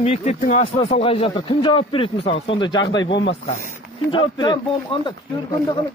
Мектептің астына салғай жатыр. Кім жауап береді мысалы, сондай жағдай болмасқа? Кім жауап береді? Болғанда, көргенде ғана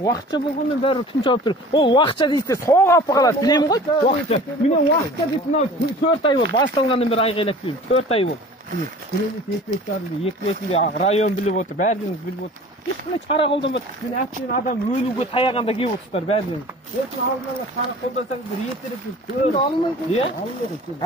уақытша болғанмен бәрі кім жауап береді? Ол уақытша дейсіз, соғып алып қалады, білемін ғой? Уақытша. Менен уақытша дейді, мынау 4 ай болды. Басталғаннан бері айғайлап келемін. 4 ай болды. Екі ретінде район біліп отыр, бәріңіз біліп отыр. Ешқандай шара қолданбады. Мен әптен адам өлуге таяғанда келіп отырсыздар бәріңіз. Ертең алдыңызға шара қолдансаңыздар ертерек көріп. Иә?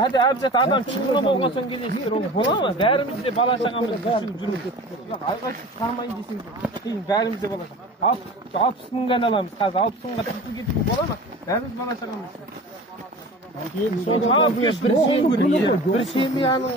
Әді әбзат адам шығыны болған соң келесіздер, ол бола ма? Бәріміз де бала шағамыз düşünіп жүрміз. Айғайсыз қармайын десеңіз, кейін бәріміз де бала шаға. 60 мыңға аламыз қазір, 60 мыңға тіпті кетуге бола ма? Бәріміз бала шағамыз. бір семьяның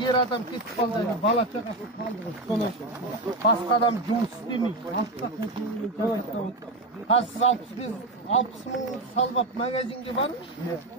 ер адам кетіп қалды, бала шағасы қалды. Соны басқа адам жұмыс істемейді. Қазір 60 мың салып магазинге барыңыз,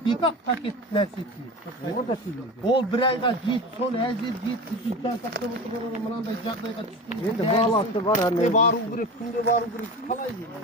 екі-ақ пакет нәрсе етмейді. Ол бір айға жетті, соны әзер жетті, жансақтап отырған мынандай жағдайға түсті. Енді баласы бар, бару керек, күнде бару керек. Қалай дейді?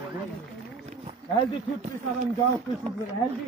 Әлде 4-5 адам жауап берсін, әлде